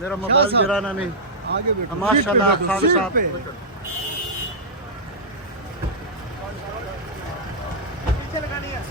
मेरा मोबाइल गिराना नहीं। आगे बैठो माशाल्लाह खान साहब।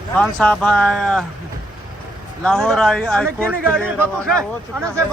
खान साहब लाहौर हाई कोर्ट के लिए रवाना हो चुका है।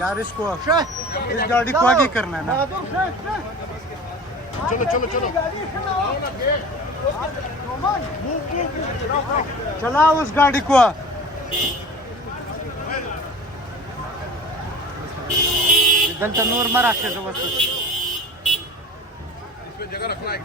यार इसको इस गाड़ी को आगे करना है ना। चलो चलो चलो चला उस गाड़ी को। नूर मरा के जगह रखना है।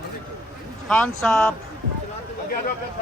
खान साहब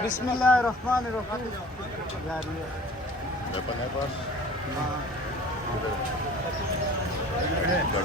बिस्मिल्लाहिर्रहमानिर्रहीम। यार ये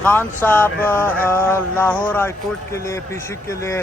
खान साहब लाहौर हाई कोर्ट के लिए पीसी के लिए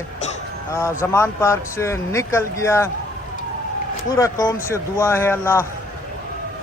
जमान पार्क से निकल गया। पूरा कौम से दुआ है अल्लाह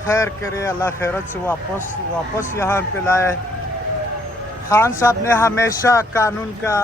खैर करे, अल्लाह खैरत से वापस यहाँ पे लाए। खान साहब ने हमेशा कानून का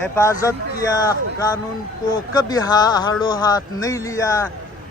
हिफाजत किया, कानून को कभी हाथों हाथ नहीं लिया,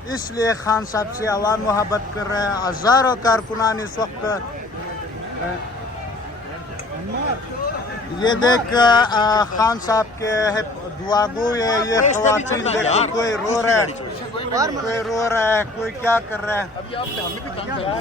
इसलिए खान साहब से आवाम मोहब्बत कर रहे हैं। हज़ारों कारकुनान इस वक्त ये देख खान साहब के दुआ गो है। ये ख़वातीन देखो, कोई रो रहा है, कोई क्या कर रहा है।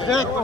देखो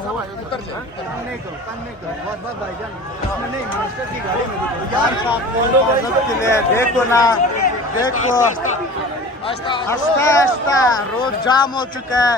देखो ना, देखो आस्ता रोड जाम हो चुका है।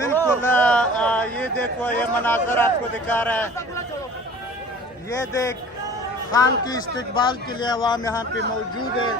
बिल्कुल ये देखो, ये मनाजर आपको दिखा रहा है। ये देख खान की इस्तकबाल के लिए अवाम यहाँ पे मौजूद है।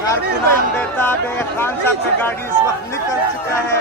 कारकुनान बेताब है। खान साहब की गाड़ी इस वक्त निकल चुका है।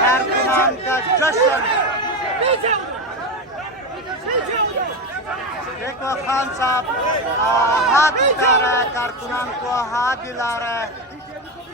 कारकुनान का जश्न देखो, खान साहब हाथ उठा रहा है, कारकुनान को हाथ दिला रहा है।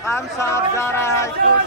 खान साहब जा रहा है कुछ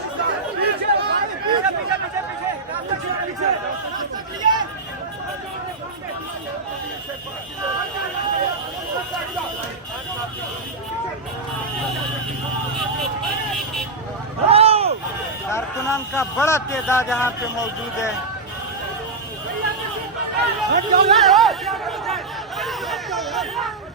कारकुनान का बड़ा तादाद यहाँ पे मौजूद है।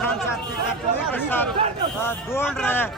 खान साहब के साथ दौड़ रहे हैं।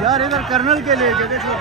यार इधर कर्नल के लिए देखो,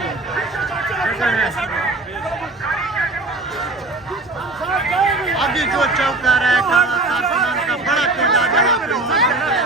अभी जो चौका रहा है कारकुनान का बड़ा तादाद यहाँ पे मौजूद है।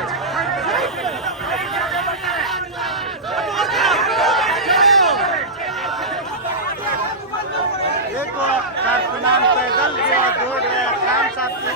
देखो कारकुनान पैदल दौड़ रहे हैं खान साहब के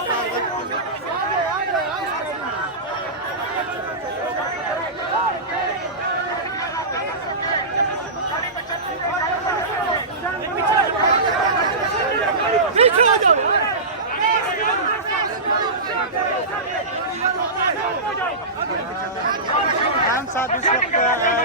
खान साहब इस वक्त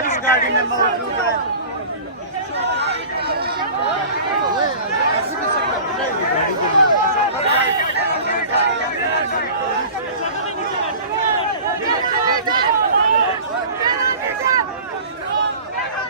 इस गाड़ी में मौजूद है।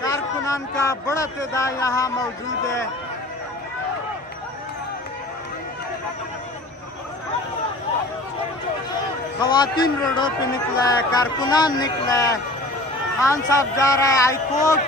कारकुनान का बड़ा तादाद यहाँ मौजूद है। ख़वातीन रोडों पे निकला है, कारकुनान निकला है। खान साहब जा रहा है high court,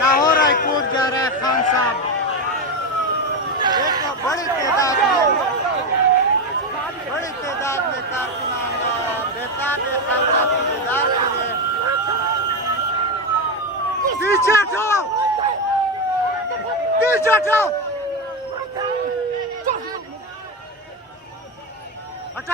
Lahore high court जा रहा है खान साहब। देखो बड़ी तादाद में कारकुनान बेताब है खान साहब के दीदार के लिए। पीछे हटाओ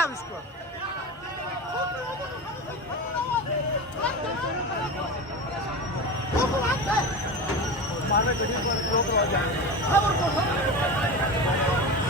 इसको।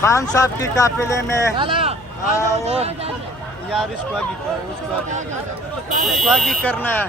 खान साहब की काफिले में वो यार इसको आगे करना है।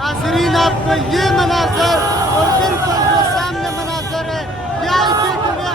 नाज़रीन, आपको ये मनाजर और बिल्कुल जो सामने मनाजर है ये IQ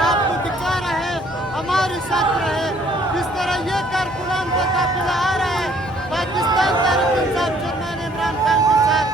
आपको दिखा रहा है, हमारे साथ रहे। जिस तरह ये कारकुनान का काफिला आ रहा है पाकिस्तान तहरीक इंसाफ चेयरमैन इमरान खान के साथ,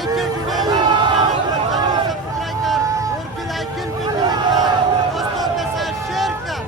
IQ टुडे जरूर सब्सक्राइब कर और बिल आइकन पे क्लिक कर, दोस्तों के साथ शेयर कर।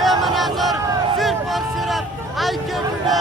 ये मनाजर सिर्फ और सिर्फ IQ टुडे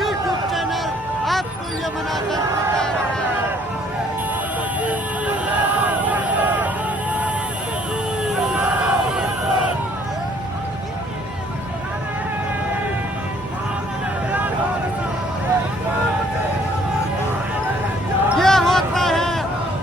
यूट्यूब चैनल आपको ये मनाजर दिखा रहा है। ये होता है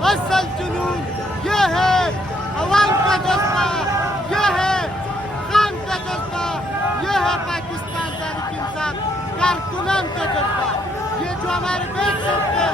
असल जुनून, ये है अवाम का जज्बा, ये है खान का जज्बा, ये है पाकिस्तान तहरीक इंसाफ कारकुनान का जज्बा। ये जो हमारे देख सकते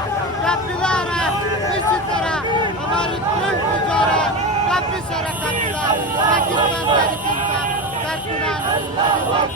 काफिला आ रहा है, इसी तरह हमारी ट्रेन पे जा रहा है काफी सारा काफिला पाकिस्तान तहरीक इंसाफ कारकुनान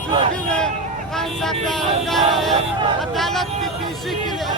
छुट्टी में खान साहब जा रहे हैं अदालत की पेशी के लिए।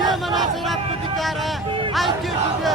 ये मनाजर आपको दिखा रहा है IQ टुडे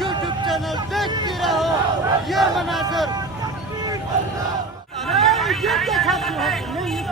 यूट्यूब चैनल, देखते रहो ये मनाजर।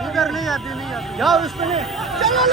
इधर नहीं आती, नहीं आती, जाओ उसको नहीं, चलो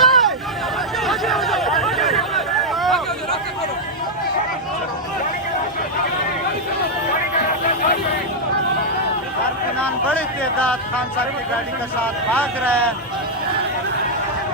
कारकुनान बड़ी तादाद खान साहब की गाड़ी के साथ भाग रहे हैं,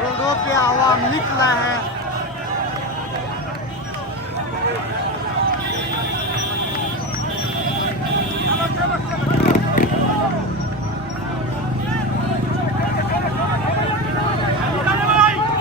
रोडों पे आवाम निकला है।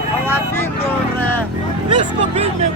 खवातीन दौड़ रहे हैं, इसको बीच में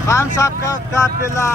खान साहब का काफिला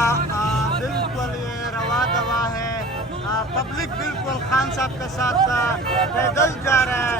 बिल्कुल ये रवा दवा है। पब्लिक बिल्कुल खान साहब के साथ पैदल जा रहा है।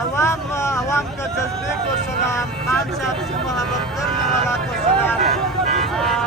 अवाम का जज्बे को सलाम, खान साहब से मोहब्बत करने वाला को सलाम।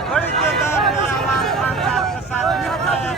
बड़ी तादाद में अवाम खान साहब के साथ मिल रहे हैं।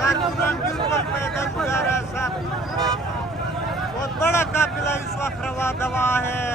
कारकुनान बिल्कुल पैदल जा रहा है साहब। बहुत बड़ा काफिला इस वक्त रवा दवा है।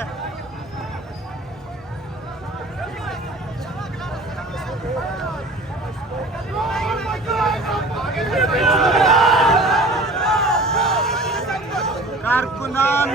कारकुनान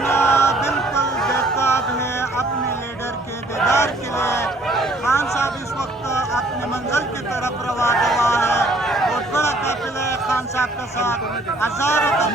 बिल्कुल बेताब है अपने लीडर के दीदार के लिए। खान साहब इस वक्त अपनी मंजिल की तरफ रवा दवा है। बहुत बड़ा काफिला है खान साहब के साथ, हजारों का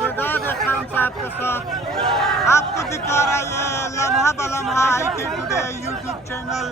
तादाद है खान साहब के साथ। आपको दिखा रहा है ये लम्हा बलम्हा IQ टुडे यूट्यूब चैनल।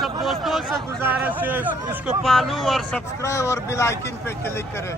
सब दोस्तों से गुजारिश है इसको फॉलो और सब्सक्राइब और बेल आइकन पे क्लिक करें।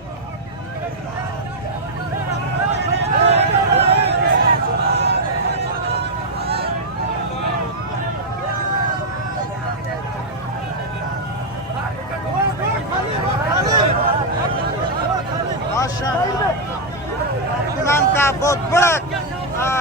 कारकुनान का बहुत बड़ा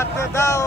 तादाद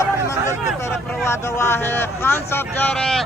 अपनी मंजिल की तरफ रवा दवा है। खान साहब जा रहे हैं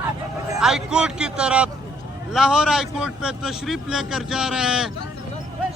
हाई कोर्ट की तरफ, लाहौर हाई कोर्ट पे तशरीफ लेकर जा रहे हैं।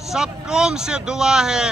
सब कौम से दुआ है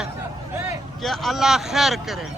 कि अल्लाह खैर करे।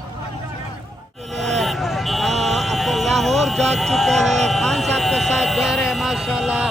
लाहौर जा चुके हैं, खान साहब के साथ जा रहे हैं माशाल्लाह।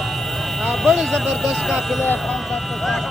बड़ी ज़बरदस्त काफिला खान साहब के साथ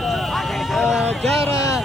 जा रहा है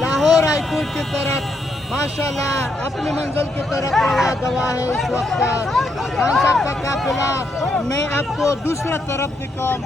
लाहौर हाई कोर्ट की तरफ माशाल्लाह। अपनी मंजिल की तरफ रवा दवा है इस वक्त खान साहब का काफिला। मैं आपको दूसरा तरफ दिखाऊं,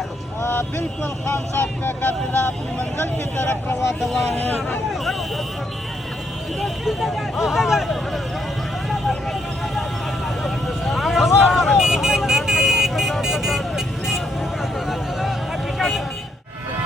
बिल्कुल खान साहब का काफिला अपनी मंजिल की तरफ रवा दवा है।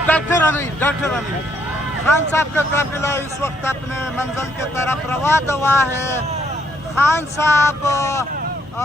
डॉक्टर अली खान साहब का काफिला इस वक्त अपने मंजिल की तरफ रवा दवा है। खान साहब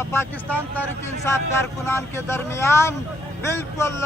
पाकिस्तान तहरीक इंसाफ कारकुनान के दरमियान बिल्कुल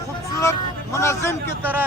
खूबसूरत मुनज़्ज़म की तरह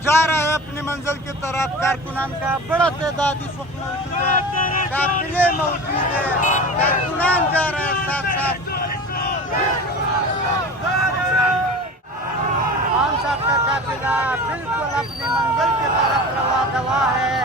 जा रहा है अपनी मंजिल की तरफ। कारकुनान का बड़ा तादाद इस वक्त मौजूद है, काफिले मौजूद है, कारकुनान जा रहे हैं साथ साथ। खान साहब का काफिला बिल्कुल अपनी मंजिल की तरफ रवा दवा है।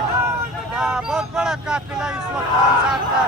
बहुत बड़ा काफिला इस वक्त खान साहब का।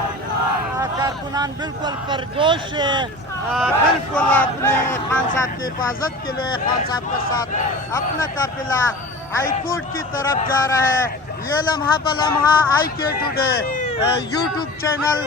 कारकुनान बिल्कुल परजोश है, बिल्कुल अपने खान साहब की हिफाजत के लिए खान साहब के साथ अपना काफिला हाईकोर्ट की तरफ जा रहा है। ये लम्हा बलम्हा IK टुडे यूट्यूब चैनल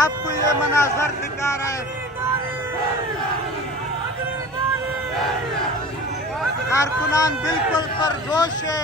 आपको ये मनाजर दिखा रहा है। कारकुनान बिल्कुल परजोश है,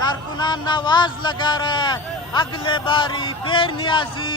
कारकुनान आवाज लगा रहा है अगले बारी बेनियाजी।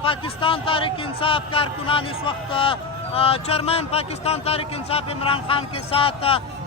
पाकिस्तान तहरीक इंसाफ कारकुनान इस वक्त चेयरमैन पाकिस्तान तहरीक इंसाफ इमरान खान के साथ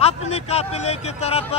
अपने काफिले की तरफ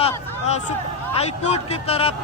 हाईकोर्ट की तरफ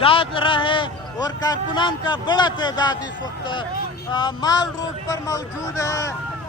जा रहे और कारकुनान का बड़ा तादाद इस वक्त माल रोड पर मौजूद है।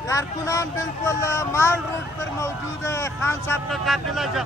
कारकुनान बिल्कुल माल रोड पर मौजूद है। खान साहब का काफिला जा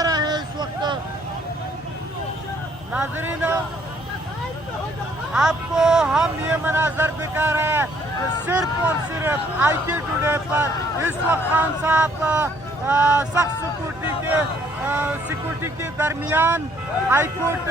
रहा है इस वक्त। नाज़रीन, आपको हम ये मनाजर दिखा रहे हैं सिर्फ और सिर्फ IK टुडे पर। इस वक्त खान साहब सख्त सिक्योरिटी के दरमियान हाईकोर्ट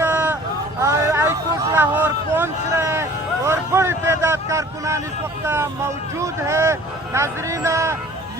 लाहौर पहुंच रहे हैं और बड़ी तादाद कारकुनान इस वक्त मौजूद है। नाजरीन,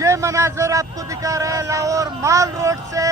ये मनाजर आपको दिखा रहे हैं लाहौर माल रोड से।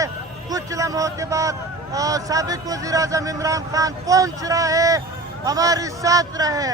कुछ लम्हों के बाद साबिक वज़ीर आज़म इमरान खान पहुंच रहा है। हमारे साथ रहे।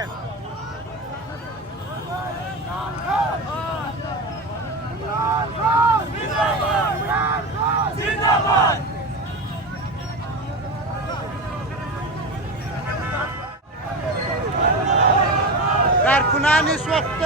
कारकुनान इस वक्त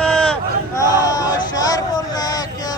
शहर बोल रहे हैं कि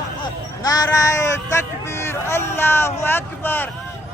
नाराए तकबीर अल्लाहु अकबर।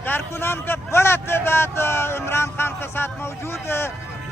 कारकुनान का बड़ा तादाद इमरान खान के साथ मौजूद है।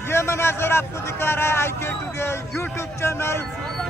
ये मनाजर आपको दिखा रहा है IK today YouTube channel.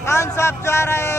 Khan साहब जा रहे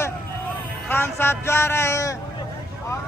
हैं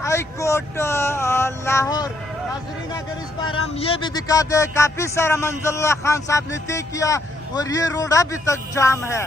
हाईकोर्ट लाहौर। नाज़रीन, अगर इस बार हम ये भी दिखा दे, काफी सारा मंजिल खान साहब ने तय किया और ये रोड अभी तक जाम है।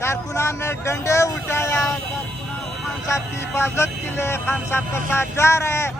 कारकुनान ने डंडे उठाया, खान साहब की हिफाजत के लिए खान साहब के साथ जा रहे हैं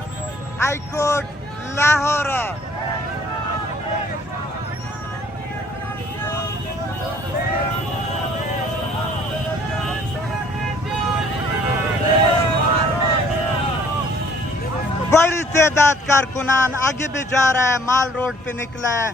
हाईकोर्ट लाहौर। बड़ी तादाद कारकुनान आगे भी जा रहा है, माल रोड पे निकला है।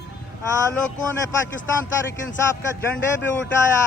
लोगों ने पाकिस्तान तहरीक इंसाफ का झंडे भी उठाया,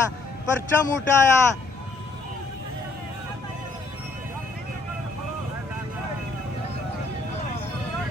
परचम उठाया।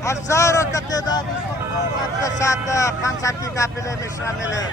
हजारों का तादाद इस वक्त आपके साथ खान साहब की काफिले में शामिल है।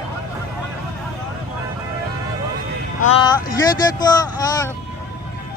ये देखो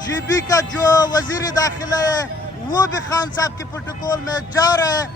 GB का जो वजीर दाखिला है वो भी खान साहब के प्रोटोकॉल में जा रहे हैं।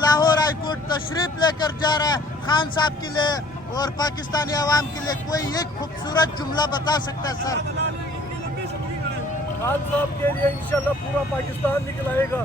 लाहौर हाईकोर्ट तशरीफ लेकर जा रहा है खान साहब के लिए और पाकिस्तानी अवाम के लिए। कोई एक खूबसूरत जुमला बता सकता है सर? खान साहब के लिए इंशाल्लाह पूरा पाकिस्तान निकलाएगा।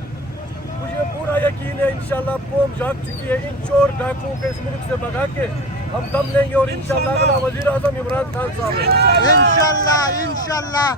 मुझे पूरा यकीन है इंशाल्लाह कौम जाग चुकी है। इन चोर डाकुओं के इस मुल्क से भगा के हम दम लेंगे और इंशाल्लाह अगला वज़ीर आज़म इमरान खान साहब है। इंशाल्लाह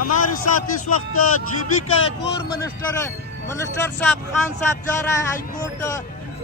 हमारे साथ इस वक्त GB का एक और मिनिस्टर है। मिनिस्टर साहब, खान साहब जा रहा है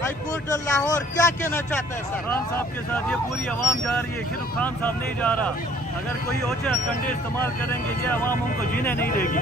हाईकोर्ट लाहौर। क्या कहना चाहते हैं सर? खान साहब के साथ ये पूरी आवाम जा रही है, सिर्फ खान साहब नहीं जा रहा। अगर कोई ओछे कंडे इस्तेमाल करेंगे ये आवाम उनको जीने नहीं देगी।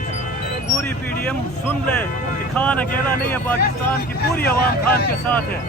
पूरी PDM सुन ले कि खान अकेला नहीं है, पाकिस्तान की पूरी आवाम खान के साथ है।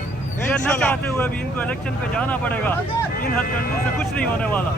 ये न चाहते हुए भी इनको इलेक्शन पे जाना पड़ेगा। इन हथकंडों से कुछ नहीं होने वाला।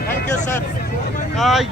Thank you sir.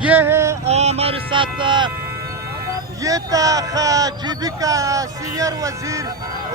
ये है हमारे साथ, ये था GB का सीनियर वजीर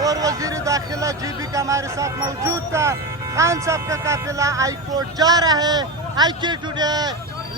और वजीर दाखिला GB का हमारे साथ मौजूद था। खान साहब का काफिला हाईकोर्ट जा रहा है। IK टुडे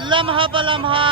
लम्हा बलम्हा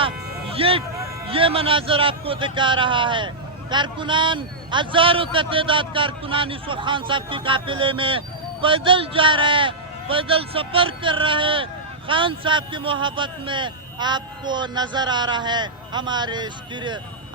ये मनाजर आपको दिखा रहा है। कारकुनान हजारों का तादाद कारकुनान इस वक्त खान साहब के काफिले में पैदल जा रहे हैं, पैदल सफर कर रहे हैं। खान साहब की मोहब्बत में आपको नजर आ रहा है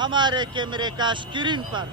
हमारे कैमरे का स्क्रीन पर।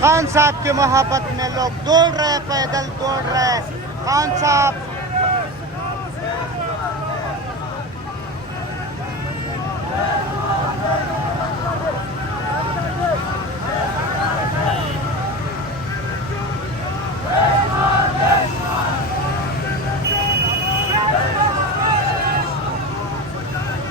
खान साहब की मोहब्बत में लोग दौड़ रहे, पैदल दौड़ रहे। खान साहब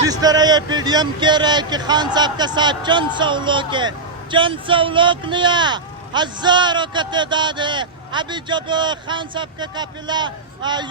जिस तरह ये पीडीएम कह रहा है कि खान साहब का साथ चंद सौ लोग है, चंद सौ लोग नहीं, हजारों का तादाद है। अभी जब खान साहब का काफिला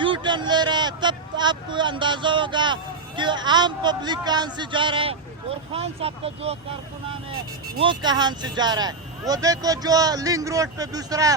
यू टर्न ले रहा है तब आपको अंदाजा होगा कि आम पब्लिक कहाँ से जा रहा है और खान साहब का जो कारकुनान है वो कहाँ से जा रहा है। वो देखो जो लिंक रोड पे दूसरा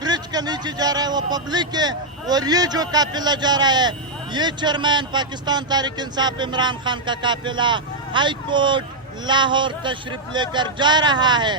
ब्रिज के नीचे जा रहा है वो पब्लिक है, और ये जो काफिला जा रहा है ये चेयरमैन पाकिस्तान तहरीक इंसाफ इमरान खान का काफिला हाई कोर्ट लाहौर तशरीफ लेकर जा रहा है।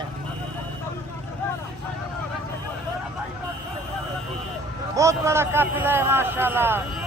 बहुत बड़ा काफिला है माशाल्लाह।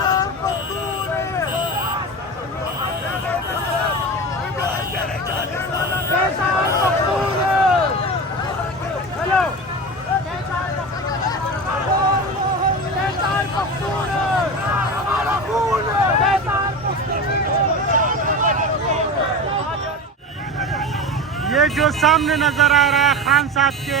ये जो सामने नजर आ रहा है खान साहब के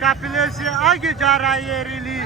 काफिले से आगे जा रहा है ये रैली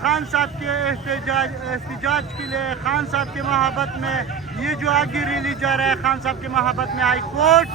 खान साहब के एहतजाज के लिए, खान साहब की मोहब्बत में ये जो आगे रैली जा रहा है खान साहब की मोहब्बत में हाई कोर्ट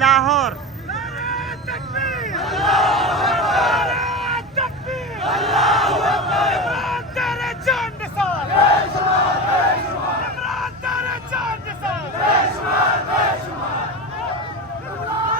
लाहौर।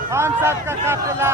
खान साहब का काफिला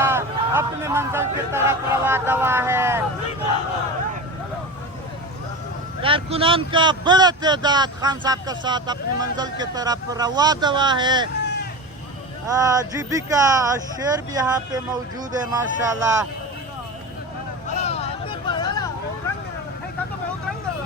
अपने मंजिल की तरफ रवा दवा है। कारकुनान का बड़ा तादाद खान साहब का साथ अपनी मंजिल की तरफ रवा दवा है। जीबी का शेर भी यहाँ पे मौजूद है माशाल्लाह।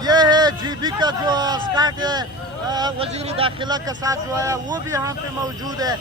ये है जीबी का जो स्कॉट है वजीर दाखिला के साथ जो है वो भी यहाँ पे मौजूद है।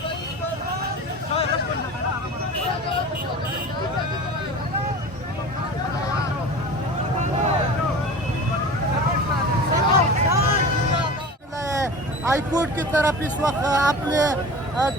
हाईकोर्ट की तरफ इस वक्त अपने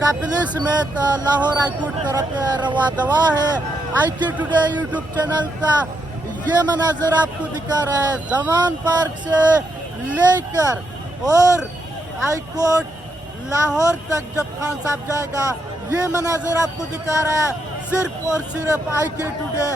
काफिले समेत लाहौर हाईकोर्ट तरफ रवा दवा है। IK टुडे यूट्यूब चैनल का ये मनाजर आपको दिखा रहा है जमान पार्क से लेकर और हाईकोर्ट लाहौर तक जब खान साहब जाएगा ये मनाजर आपको दिखा रहा है सिर्फ और सिर्फ IK टुडे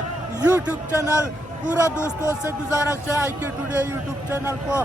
यूट्यूब चैनल। पूरा दोस्तों से गुजारिश है IK टुडे यूट्यूब चैनल को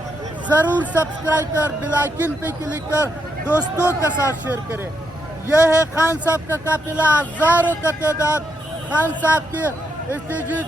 जरूर सब्सक्राइब कर बेल आइकन पे क्लिक कर दोस्तों के साथ शेयर करें। यह है खान साहब का काफिला, हजारों का तादाद खान साहब के एहतजाज,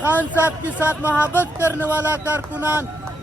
खान साहब के साथ मोहब्बत करने वाला कारकुनान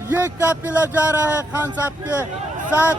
ये काफिला जा रहा है खान साहब के साथ।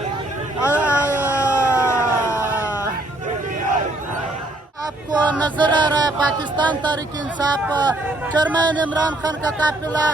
आपको नजर आ रहा है पाकिस्तान तहरीक इंसाफ चेयरमैन इमरान खान का काफिला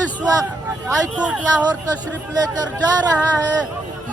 इस वक्त हाईकोर्ट लाहौर तशरीफ लेकर जा रहा है।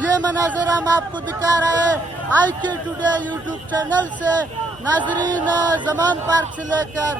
ये मनाजर हम आपको दिखा रहे हैं IK टुडे यूट्यूब चैनल से। नाजरीन जमान पार्क से लेकर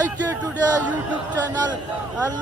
IK today YouTube channel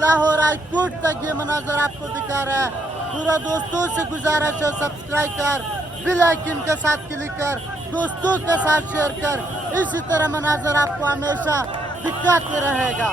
Lahore high court तक ये मनाजर आपको दिखा रहा है। पूरा दोस्तों से गुजारिश है सब्सक्राइब कर बेल आइकन के साथ क्लिक कर दोस्तों के साथ शेयर कर, इसी तरह मनाजर आपको हमेशा दिखाते रहेगा।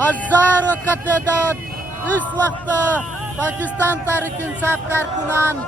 हजारों का तादाद इस वक्त पाकिस्तान तहरीक इंसाफ कारकुनान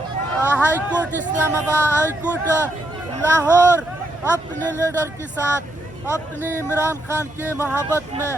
हाईकोर्ट इस्लामाबाद, हाईकोर्ट लाहौर अपने लीडर के साथ अपनी इमरान खान की मोहब्बत में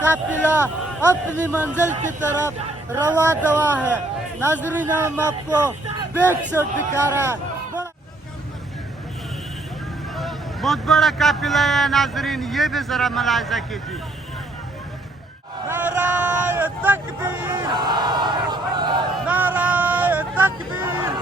काफिला अपनी मंजिल की तरफ रवा दवा है। नाजरीन, हम आपको बैक शॉट दिखा रहा है, बहुत बड़ा काफिला है नाजरीन, ये भी जरा मुलाहिजा कीजिए। नाराए तकबीर, नाराए तकबीर,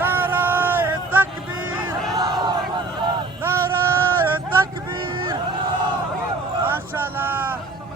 नाराए तकबीर, नाराए तकबीर। माशाल्लाह,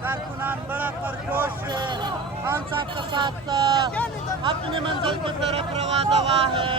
कारकुनान बड़ा परजोश है, खान साहब के साथ अपनी मंजिल की तरफ रवा दवा है।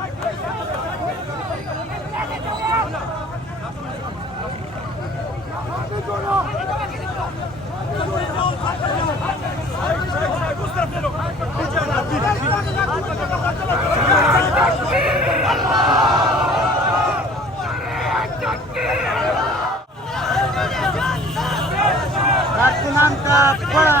कारकुनान का बड़ा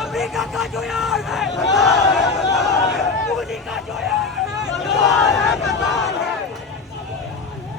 अमेरिका का जो यार है, मोदी का जो यार है,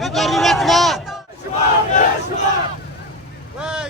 इधर ही रखना,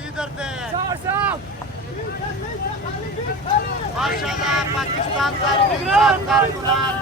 इधर दे। माशाल्लाह, पाकिस्तान का कारकुनान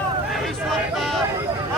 इस वक्त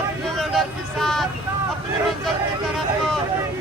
अपने लीडर के साथ अपनी मंजिल की तरफ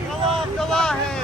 रवा दवा है।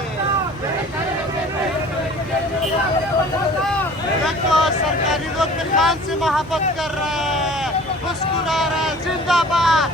देखो, सरकारी लोग भी खान से मोहब्बत कर रहे हैं, मुस्कुरा रहे हैं, जिंदाबाद।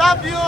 लव यू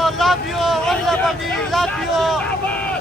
ओल्लाबडी, लव यू।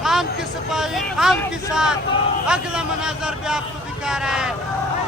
खान की सिपाही खान के साथ अगला मनाजर भी आपको दिखा रहा है,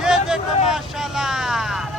ये देखो माशाल्लाह।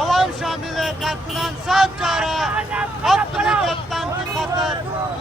अवाम शामिल है, कारकुनान साथ जा रहा है अपने कप्तान की खातर,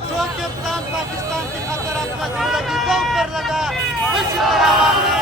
जो कप्तान पाकिस्तान की खातर अपना जिंदगी दांव पर लगा, इसी तरह अवाम ने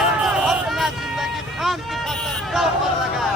अपना जिंदगी खान की खातर दांव पर लगा।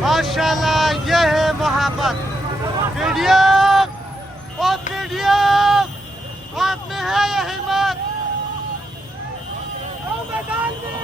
माशाल्लाह, ये है मोहब्बत। वीडियो आप में है ये हिम्मत। मैदान में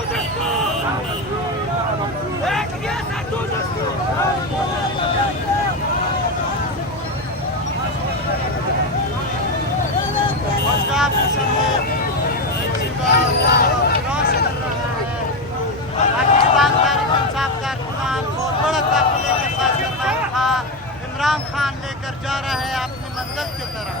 इमरान खान लेकर जा रहा है अपनी मंजिल की तरफ।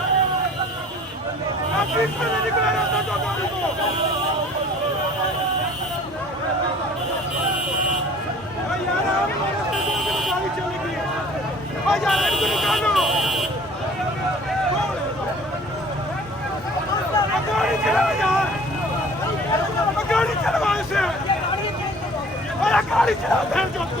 गाड़ी चला भेड़ जो तो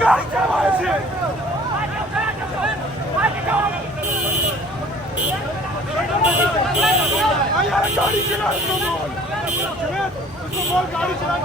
गाड़ी चला ऐसे यार गाड़ी चला इसको बोल गाड़ी चला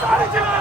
गाड़ी चला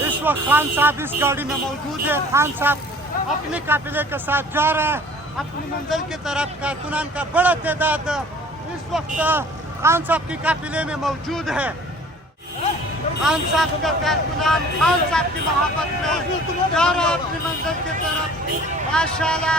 इस वक्त खान साहब इस गाड़ी में मौजूद है। खान साहब अपने काफिले के साथ जा रहे हैं अपनी मंजिल की तरफ। कारकुनान का बड़ा तादाद इस वक्त खान साहब की काफिले में मौजूद है। खान साहब का कारकुनान खान साहब की मोहब्बत में जा रहा है अपनी मंजिल की तरफ। माशाल्लाह।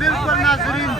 बिल्कुल नाजरीन,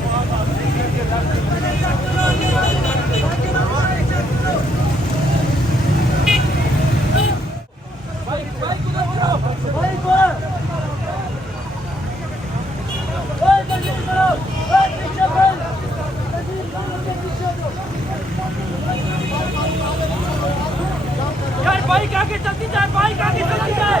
बाइक आगे चलती जाए, बाइक आगे चलती जाए।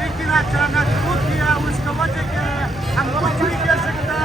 लेकिन अचानक टूट गया। उसका वजह क्या है हम कुछ नहीं कह सकते।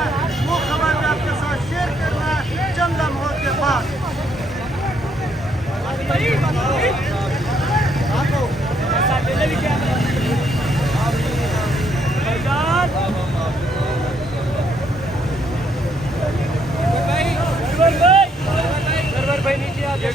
वो खबर मैं आपके साथ शेयर करना चंद लम्हों के बाद।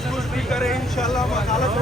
कुछ भी करे इंशाल्लाह वकालत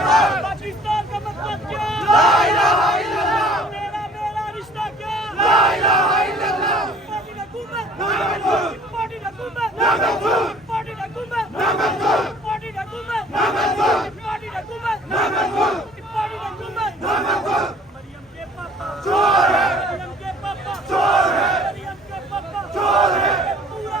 पाकिस्तान का मतलब क्या? ला इलाहा इल्लल्लाह। मेरा मेरा रिश्ता क्या? ला इलाहा इल्लल्लाह। पार्टी हुकूमत नामंजूर। पार्टी हुकूमत नामंजूर। पार्टी हुकूमत नामंजूर। पार्टी हुकूमत नामंजूर। पार्टी हुकूमत नामंजूर। पार्टी हुकूमत नामंजूर। मरियम के पापा चोर है। मरियम के पापा चोर है। मरियम के पापा चोर है। पूरा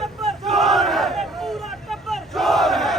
टब्बर चोर है। पूरा टब्बर चोर है।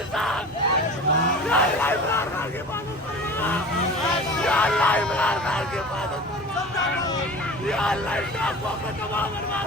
निसार या अल्लाह इमरान खान की हिफाजत फरमा या अल्लाह इमरान खान की हिफाजत फरमा या अल्लाह इस डाकुओं को तबाह फरमा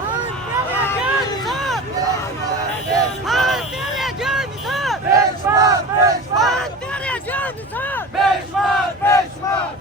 तेरे जान निसार बेशुमार तेरे जान निसार बेशुमार बेशुमार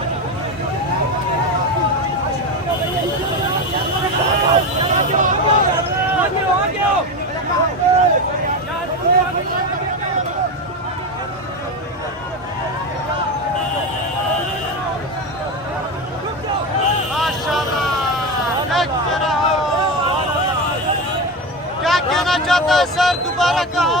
चाहता है सर, दोबारा कहो।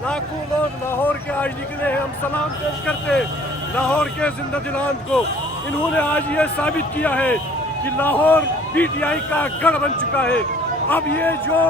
लाखों लोग लाहौर के आज निकले हैं, हम सलाम पेश करते हैं लाहौर के जिंदा दिलान को। इन्होंने आज ये साबित किया है कि लाहौर पीटीआई का गढ़ बन चुका है। अब ये जो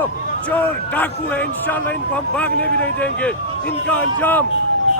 चोर डाकू है, इंशाल्लाह इनको हम भागने भी नहीं देंगे। इनका अंजाम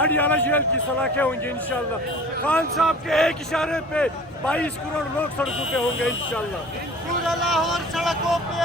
अडियाला जेल की सलाखें होंगी इंशाल्लाह। खान साहब के एक इशारे पे 22 करोड़ लोग सड़कों पे होंगे इंशाल्लाह। पूरा लाहौर सड़कों पे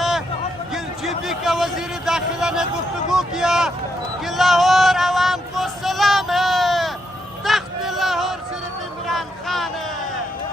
जीपी का वजीर दाखिला ने गुफ्तगू किया कि लाहौर आवाम को सलाम है, तख्त लाहौर सिर्फ इमरान खान है।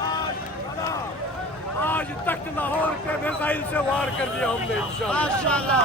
मिसाइल से वार कर दिया हमने इंशाल्लाह। माशाल्लाह।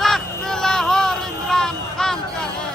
तख्त लाहौर इमरान खान का है।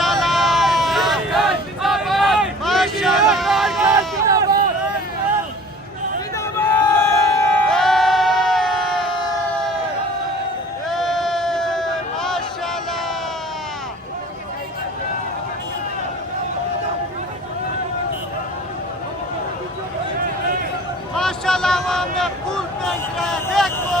माशाल्लाह वहाँ में फूल फेंक रहे हैं, देखो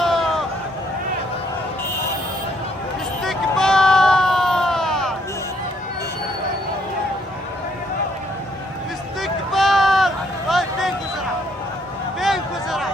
इस्तिकबाल और फेंको जरा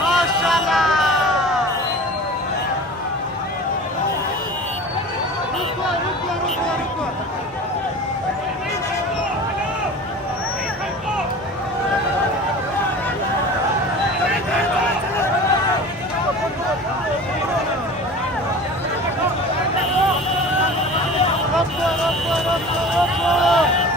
माशाल्लाह। रुको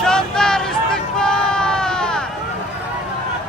शानदार इस्तिकबाल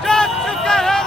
जाग चुका है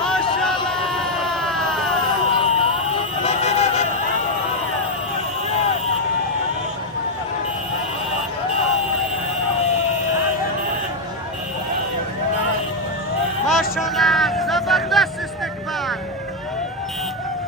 माशाल्लाह। माशाल्लाह जबरदस्त इस्तिकबाल।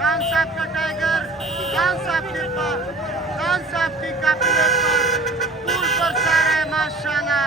खान साहब का टाइगर, खान साहब के पास, खान साहब की काफिले पर फूल बरसा रहे माशाल्लाह।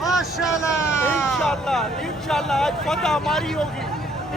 माशाल्लाह इंशाल्लाह आज फतह हमारी होगी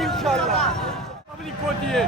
इंशाल्लाह। पब्लिक को दिए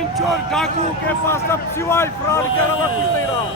इन चोर डाकुओं के पास अब सिवाय फ्रॉड के अलावा कुछ नहीं रहा।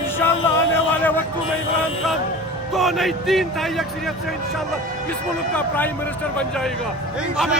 इंशाल्लाह आने वाले वक्तों में इमरान खान 2 नहीं 3 तिहाई अक्सरियत से इंशाल्लाह इस मुल्क का प्राइम मिनिस्टर बन जाएगा। अब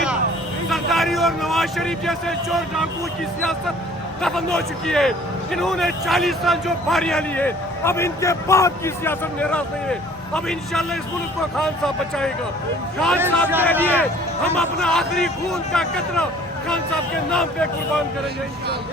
सरदारी और नवाज शरीफ जैसे चोर डाकुओं की सियासत दफन हो चुकी है। इन्होंने 40 साल जो बारियां ली है, अब इनके बाप की सियासत निराश नहीं है। अब इंशाल्लाह इस मुल्क को खान साहब बचाएगा। खान साहब के लिए हम अपना आखिरी खून का कतरा खान साहब के नाम पे कुर्बान करेंगे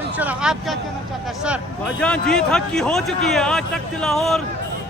इंशाल्लाह। आप क्या कहना चाहते हैं सर? भाईजान जीत हक की हो चुकी है। आज तक लाहौर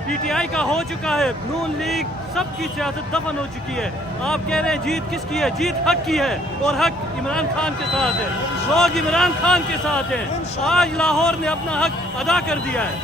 PTI का हो चुका है, नून लीग सबकी सियासत दफन हो चुकी है। आप कह रहे हैं जीत किसकी है? जीत हक की है और हक इमरान खान के साथ है। लोग इमरान खान के साथ हैं। आज लाहौर ने अपना हक अदा कर दिया है।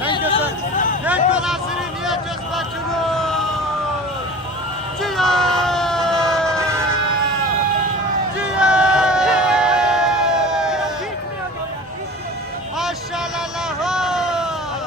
Thank you sir. देखो नाज़रीन ये जज्बा जुनून जिया जिया माशाल्लाह लाहौर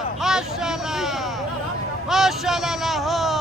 माशाल्लाह लाहौर।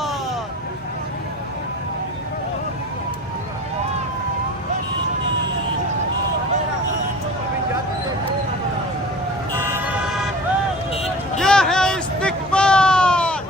ये है इस्तिकबाल।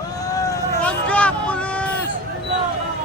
Punjab police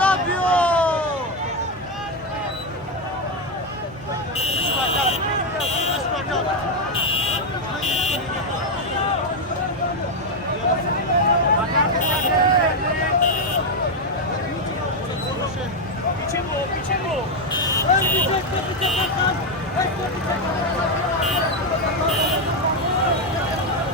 love you.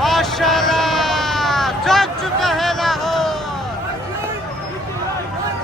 माशाल्लाह जाग चुका है लाहौर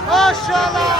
माशाल्लाह।